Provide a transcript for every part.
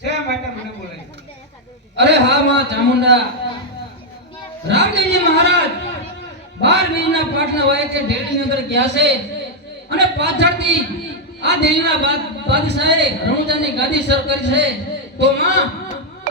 શા માટે મને બોલાય? અરે હા માં ચામુંડા, રામદેવજી મહારાજ 12 બીજના પાટના વાય કે ઢેડી નગર ગયા છે અને પાછળથી આ દિલ્હીના બાદશાહે રણુજાની ગાદી સર કરી છે. તો માં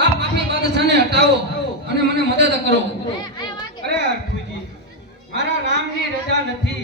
આ પાપી બાદશાહને હટાવો અને મને મદદ કરો. અરે અર્જુનજી, મારા રામની રજા નથી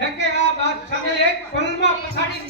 નકે આ બાદશાહને એક પલમાં પછાડી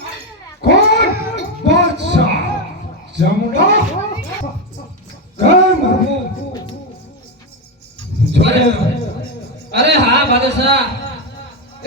કોણ બાદશાહ? ચામુંડા કેમ હું અરે હા બાદશાહ,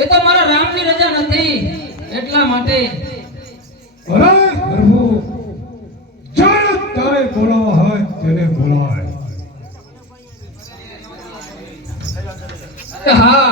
એ તો મારા રામની રજા નથી એટલા માટે. અરે પ્રભુ, જ્યારે તારે બોલાવા હોય તેને બોલાય. હા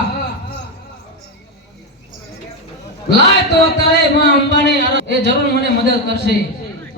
લાય તો તારે માં અંબાને એ જરૂર મને મદદ કરશે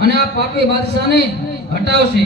અને આ પાપી બાદશાહને હટાવશે.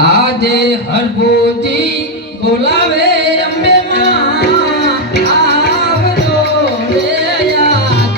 આજે હરભુજી બોલાવે અંબે માં, આવજો રે યાદ.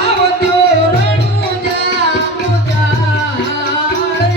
આવજો રણુજા મુજાર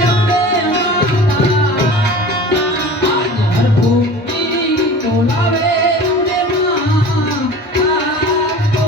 અંબે માં. આજ હરભુજી બોલાવે અંબે માં, આવજો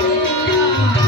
રે યાદ.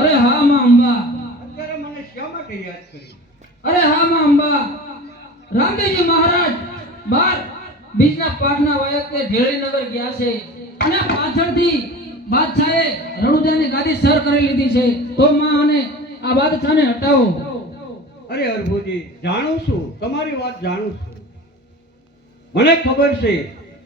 અરે હા માં અંબા, અત્યારે મને શા માટે યાદ કરી? અરે હા માં અંબા, રામદેવજી મહારાજ 12 બીજના પાટના વાયકે ઢેળીનગર ગયા છે અને પાછળથી બાદશાહે રણુજાની ગાદી સર કરી લીધી છે. તો માં અને આ બાદશાહને હટાવો. અરે અર્ભુજી, જાણું છું, તમારી વાત જાણું છું, મને ખબર છે,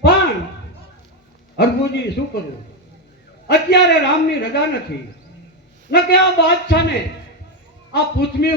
પણ અર્ભુજી શું કરું? અત્યારે રામની રજા નથી નકે આ બાદશાહને આ પૃથ્વી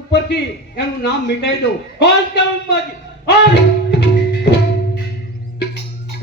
ઉપરથી એનું નામ મિટાઈ દઉં. કોણ કે અંબાજી?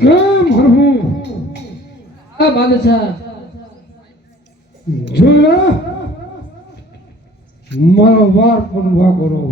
કેમ હું આ બાદશાહ જોયા મારો વાર પણ વાગોરો.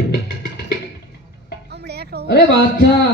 અરે બાદશાહ,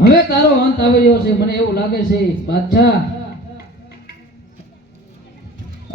હવે તારો અંત આવી રહ્યો છે મને એવું લાગે છે બાદશાહ.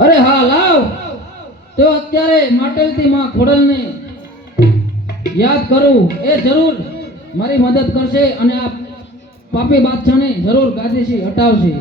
અરે હા લાવ તો અત્યારે માટેલથી માં ખોડલને યાદ કરું, એ જરૂર મારી મદદ કરશે અને આ પાપી બાદશાહને જરૂર ગાદીથી હટાવશે.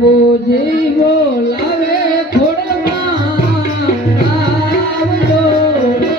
બોજી બોલાવે ખોડલમાં, આવજો રે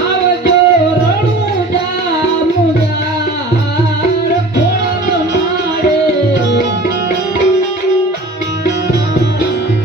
આવજો રણુજા મુજાર ખોડલ મારે.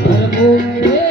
હરભુજે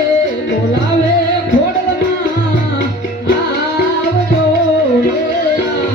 બોલાવે ખોડલમાં, આવજો રે યાદ.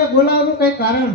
મને બોલાવવાનું કઈ કારણ?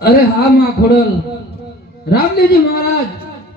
અરે હા માં ખોડલ, રામદેવજી મહારાજ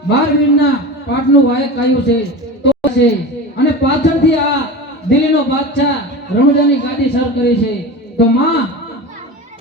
12 વીરના પાટનું વાયક આવ્યું છે તો છે, અને પાછળથી આ દિલ્હીનો બાદશાહ રણુજાની ગાદી સર કરી છે. તો માં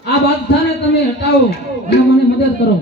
આ બાદશાહને તમે હટાવો અને મને મદદ કરો.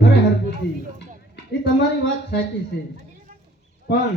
અરે હરભુજી, એ તમારી વાત સાચી છે, પણ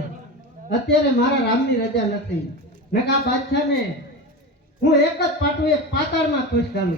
અત્યારે મારા રામની રજા નથી. નકા બાદશાહને હું એક જ પાટું એક પાતાળમાં ખુશ કરું.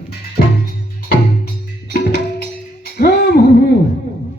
કેમ હરહુ?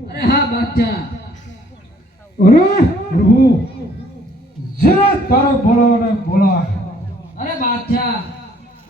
અરે હા બાદશાહ. અરે પ્રભુ, જરા તારે બોલાવને બોલાય. અરે બાદશાહ,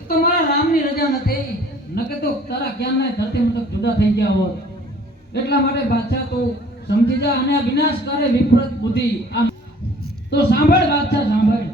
એ તો મારા રામની રજા નથી, નકે તો તારા ક્યાંના ધરતી મતલબ જુદા થઈ ગયા હોત. એટલા માટે બાદશાહ તું સમજી જા અને આ વિનાશકારી વિપરીત બુદ્ધિ આમ તો સાંભળ બાદશાહ, સાંભળ.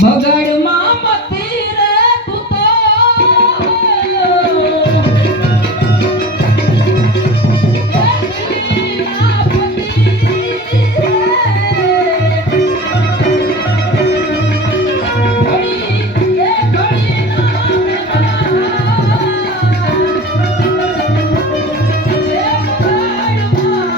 બગાડમાં મતી રે તું તો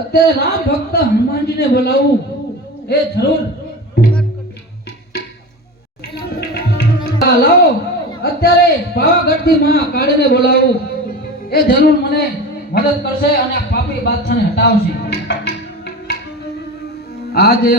અત્યારે રામ ભક્ત હનુમાનજીને બોલાવું એ જરૂર. લાવો અત્યારે પાવાગઢથી માં કાળીને બોલાવું એ જરૂર મને મદદ કરશે અને આ પાપી બાદશાહને હટાવશે. આજે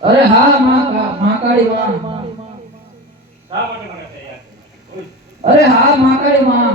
અરે હા મહાકાળી માં. અરે હા મહાકાળી માં,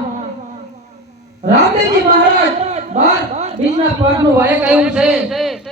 રામદેવજી મહારાજ 12 બીજના પાઠનું વાયક આવ્યું છે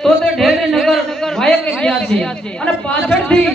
તો તે ઢેરે નગર વાયક ગયા છે, અને પાછળથી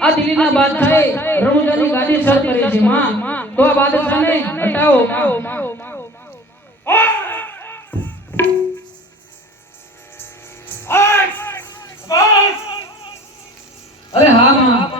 આ દિલ્હીના બાદશાહે રણુજાની ગાદી સર કરી છે. માં તો આ બાદશાહને હટાવો. અરે હા માં.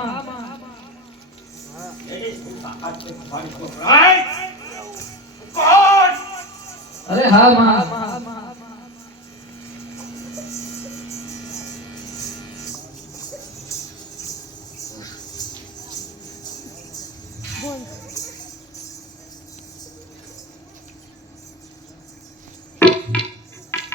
અરે હા માં.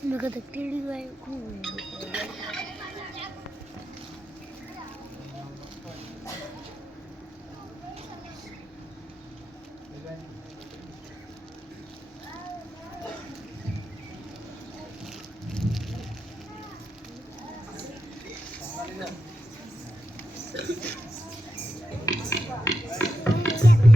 Look at the dirty white cool.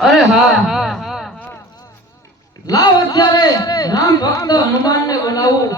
અરે હા, લાવ અત્યારે રામ ભક્ત હનુમાનને બોલાવું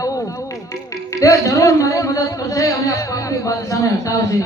તે જરૂર મારી મદદ કરશે અને આ પાપી બાદશાહને હટાવશે.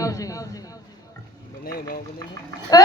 એ